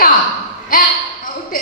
சுண்டக்காய் அவுட்டு.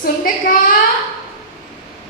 சுண்டக்காய்,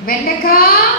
வெண்டைக்காய்,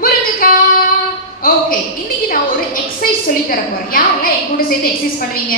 முருங்கைக்காய். ஓகே, இன்னைக்கு நான் ஒரு எக்ஸசைஸ் சொல்லி தர போறேன். யாரெல்லாம் என் கூட சேர்ந்து எக்ஸசைஸ் பண்ணுவீங்க?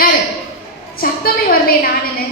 யாரு? சத்தமே வரலையே நானுன்னு.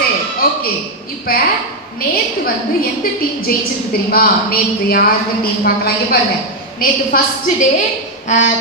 சரி, ஓகே. இப்ப நேத்து வந்து எந்த டீம் ஜெயிச்சிருக்கு தெரியுமா? நேத்து யாரு டீம் பார்க்கலாம். இங்க பாருங்க, நேத்து ஃபர்ஸ்ட் டே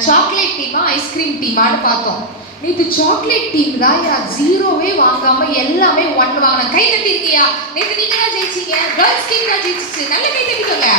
சாக்லேட் டீமா ஐஸ்கிரீம் டீமான்னு பார்த்தோம். நேத்து சாக்லேட் டீம் தான் ஜீரோவே வாங்காம எல்லாமே 1 வாங்கின. கை தட்டி இருக்கியா? நேத்து நீங்க தான் ஜெயிச்சீங்க. கேர்ள்ஸ் டீம் தான் ஜெயிச்சிச்சு. நல்ல கை தட்டிக்கோங்க.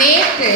நேத்து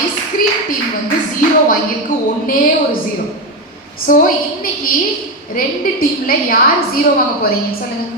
ஐஸ்கிரீம் டீம் வந்து 0 வாங்கியிருக்கு, ஒன்னே ஒரு 0. ஸோ இன்னைக்கு 2 டீம்ல யார் 0 வாங்க போறீங்க சொல்லுங்க.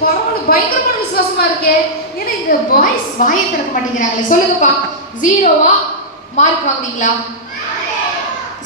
பரவாயில்ல, பயங்கரமான விசுவாசமா இருக்கே. ஏன்னா இந்த பாய்ஸ் வாயை திறக்க மாட்டேங்கிறாங்களே. சொல்லுங்கப்பா, 0வா மார்க் வாங்குவீங்களா?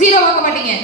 0 வாங்க மாட்டீங்க.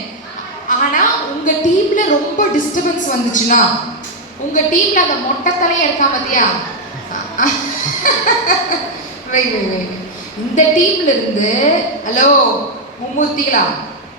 ஆனா உங்க டீம்ல ரொம்ப டிஸ்டர்பன்ஸ் வந்துச்சுன்னா, உங்க டீம்ல அந்த மொட்டை தலையா இருக்கா பாத்தியா, இந்த டீம்ல இருந்து ஹலோ மும்மூர்த்திகளா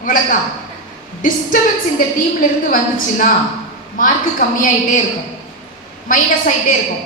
உங்களை தான் டிஸ்டர்பன்ஸ் இந்த டீம்ல இருந்து வந்துச்சுன்னா மார்க் கம்மியாயிட்டே இருக்கும், மைனஸ் ஆயிட்டே இருக்கும்.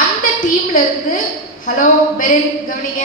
அந்த டீம்ல இருந்து ஹலோ பெரில் கவனிங்க.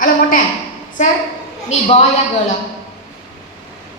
ஹலோ மொட்டை சார், நீ பாயா கேர்ளா?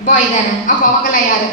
பாய் தானே. அப்ப அவங்களாம் யாரு?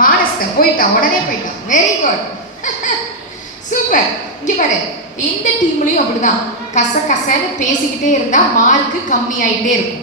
மானஸ்தன். போயிட்டா, உடனே போயிட்டா. Very good, super. இங்க பாரு, இந்த டீம்லயும் அப்படிதான். கசன்னு பேசிக்கிட்டே இருந்தா மார்க் கம்மி ஆயிட்டே இருக்கும்.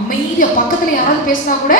அமைதியா பக்கத்துல யாராவது பேசினா கூட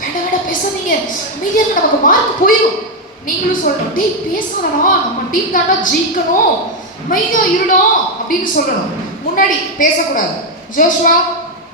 வேண்டாம் பேசாதீங்க, அமைதியா நமக்கு மார்க் போயிடும். நீங்களும் சொல்லணும், டேய் பேசாதடா, நம்ம டீம் தாண்டா ஜெயிக்கணும், அமைதியா இருடணும் அப்படின்னு சொல்லணும். முன்னாடி பேசக்கூடாது. ஜோஷ்வா,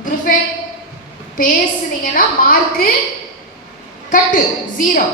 கிரிஃபின், பேசுனீங்கன்னா மார்க்கு கட்டு 0.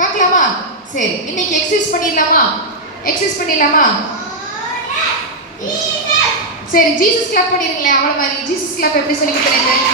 பார்க்கலாமா? சரி, இன்னைக்கு எக்ஸசைஸ் பண்ணிடலாமா? சரி, ஜீசஸ் கிளாப் பண்ணிருங்களேன். அவள மாதிரி ஜீசஸ் கிளாப் எப்படி சொல்லி கொடுத்தேன்?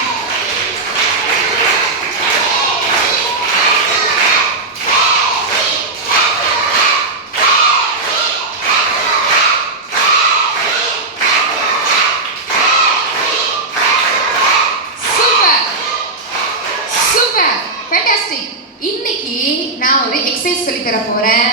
Super, fantastic. இன்னைக்கு நான் ஒரு எக்ஸசைஸ் சொல்லி தர போறேன்.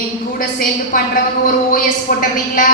என் கூட சேர்ந்து பண்றவங்க ஒரு OS போட்டுறீங்களா?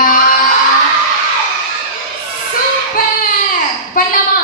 சூப்பர், பண்ணலாமா?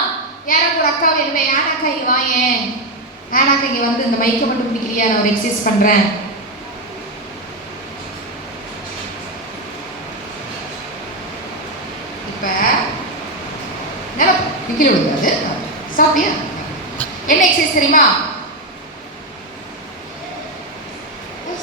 யாராவது ஒரு அக்கா வேணுமே? ஆனாக்கா இங்க வாயேன். ஆனாக்கா இங்க வந்து இந்த மைக்கை மட்டும் பிடிக்கிறியா? நான் ஒரு எக்ஸசைஸ் பண்றேன். இப்ப கீழே விழுந்தாது. சாப்பிட்டியா? என்ன எக்ஸசைஸ் தெரியுமா?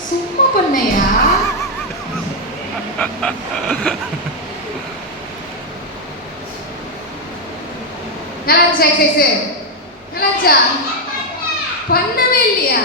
சும்மா பண்ணையா? நல்லா இருந்துச்சா எக்ஸசைஸ்? நல்லா இருந்துச்சா? பண்ணவே இல்லையா?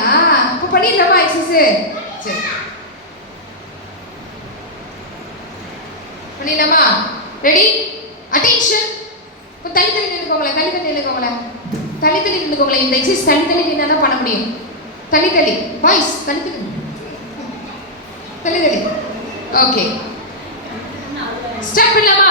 இப்போ பண்ணிடலாமா எக்ஸசைஸ்? சரி, பண்ணிடலாமா? Ready, attention. இப்போ தள்ளி நின்னுக்கோங்களேன். இந்த எக்ஸசைஸ் தள்ளி நின்னா தான் பண்ண முடியும். தள்ளி பாய்ஸ், தள்ளி. ஓகே, ஸ்டார்ட் பண்ணலாமா?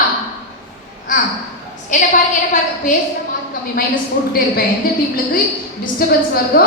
என்ன பாருங்க, பேசுற மார்க் கம்மி, மைனஸ் போட்டுட்டே இருப்பேன். எந்த டீம்ல இருந்து டிஸ்டர்பன்ஸ் வருதோ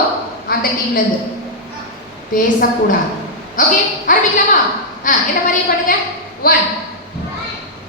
அந்த டீம்ல இருந்து பேசக்கூடாது. ஓகே, ஆரம்பிக்கலாமா? என்ன மாதிரியே பண்ணுங்க. 1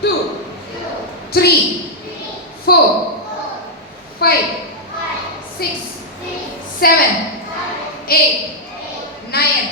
2 3 4 5 6 7 8 9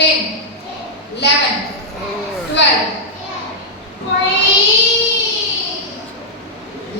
10 11 12.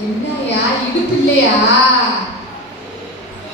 என்னையா இடுப்பு இல்லையா?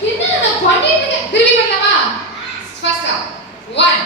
என்ன நான் பண்ணிட்டு திரும்பி பண்ணலாமா? ஃபர்ஸ்ட் 1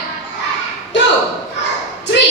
2 3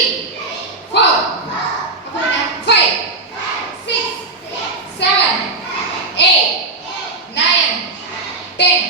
4 அப்புறம் 5 6 7 8 9 10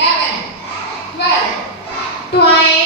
11 12 20.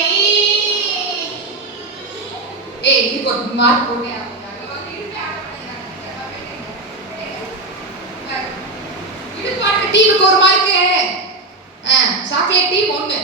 இது ஒரு மார்க் போடுங்க. டீமுக்கு ஒரு மார்க். Chocolate team 1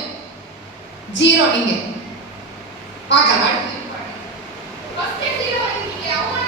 0. நீங்க பார்க்கலாம். ஃபர்ஸ்ட் 0 வாங்கிட்டீங்க. அவங்க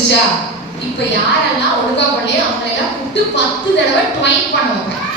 புரிஞ்சிருச்சா? இப்ப யாரெல்லாம் ஒழுங்கா பண்ணலையோ அவங்களை எல்லாம் கூப்பிட்டு 10 தடவை ட்வைன் பண்ண வைப்பேன்.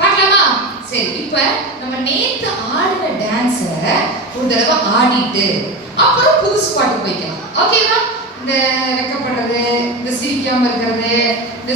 பார்க்கலாமா? சரி, இப்ப நம்ம நேத்து ஆடின டான்ஸ ஒரு தடவை ஆடிட்டு அப்புறம் புதுசு பாட்டு போய்க்கலாம். ஓகேவா? இந்த வெக்கப்படுறது, இந்த சிரிக்காம இருக்கிறது, இந்த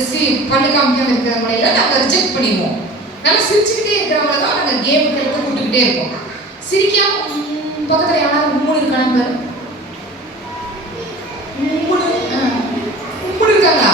பல்லு காமிக்காம இருக்கிறவங்களை எல்லாம் நாங்க ரிஜெக்ட் பண்ணிடுவோம். நல்லா சிரிச்சுக்கிட்டே இருக்கிறவங்கள தான் நாங்க கேமுக்கு எடுத்து கூப்பிட்டுக்கிட்டே இருப்போம். சிரிக்காம பக்கத்துல யாராவது 3 இருக்காங்க பாரு. 3 இருக்காங்களா?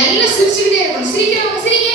எல்லாம் சிரிச்சுக்கிட்டே இருக்கணும். சிரிக்கிறவங்க சிரிங்க.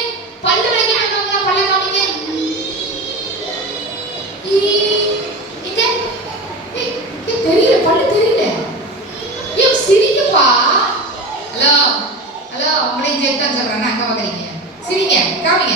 பல்லு விளக்கினவங்க பல்ல காமிங்க. இங்க தெரியல, பல்லு தெரியல. ஏன் சிரிங்கப்பா? ஹலோ ஹலோ, உங்களை ஜெயித்தா சொல்றாங்க, அங்க வாங்குறீங்க. சிரிங்க, காமிங்க.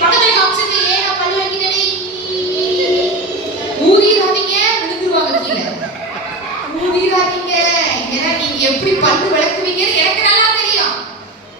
பக்கத்துல காமிச்சது ஏன் நான் பல்லு விளக்கினே? ஊதிராதீங்க, விழுந்துருவாங்க கீழே. ஊதிராதீங்க. ஏன்னா நீங்க எப்படி பல்லு விளக்குவீங்கன்னு எனக்கு நல்லா தெரியும்.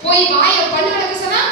போய் வாயை பல்லு விளக்க சொன்னா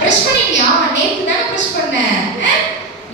பிரஷ் பண்ணிட்டியா? நேத்து தானே பிரஷ் பண்ண.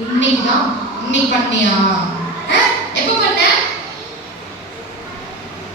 இன்னைக்கு பண்ணியா? எப்ப பண்ண?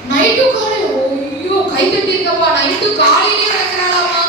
நைட்டு காலையில. ஐயோ, கை தட்டிருக்கப்பா. நைட்டு காலையிலே விளக்குறாளாமா.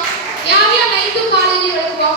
யாரையா நைட்டு காலையிலே விளக்குவா?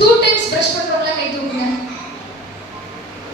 2 டைம்ஸ் பிரஷ் பண்றவங்கள கை தூக்குங்க.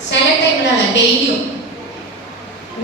சில டைம்ல டெய்லியும்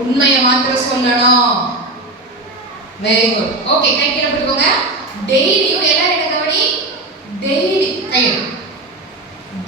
உண்மையை மாத்திரம் சொல்லணும். Very good. ஓகே, கை கீழே போட்டுக்கோங்க. டெய்லியும் எல்லாரும் என்ன கவனி?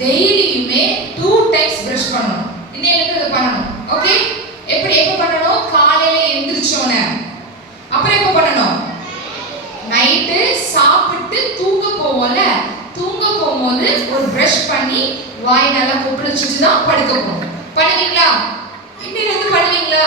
டெய்லியுமே 2 டைம்ஸ் பிரஷ் பண்ணணும். இன்னையிலிருந்து இது பண்ணணும். ஓகே? எப்படி எப்ப பண்ணணும்? காலையில எந்திரிச்சோனே. அப்புறம் எப்ப பண்ணணும்? நைட்டு சாப்பிட்டு தூங்க போவோம்ல, தூங்க போகும்போது ஒரு பிரஷ் பண்ணி வாய் நல்லா கொப்பளிச்சிட்டு தான் படுக்க போகணும். பண்ணுவீங்களா? இன்னையிலிருந்து பண்ணுவீங்களா?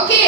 Okay,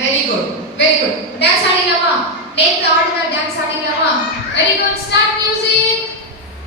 very good very good. Dance ஆடிடலாமா? நேத்து ஆடின டான்ஸ் ஆடிடலாமா? Very good. Start music.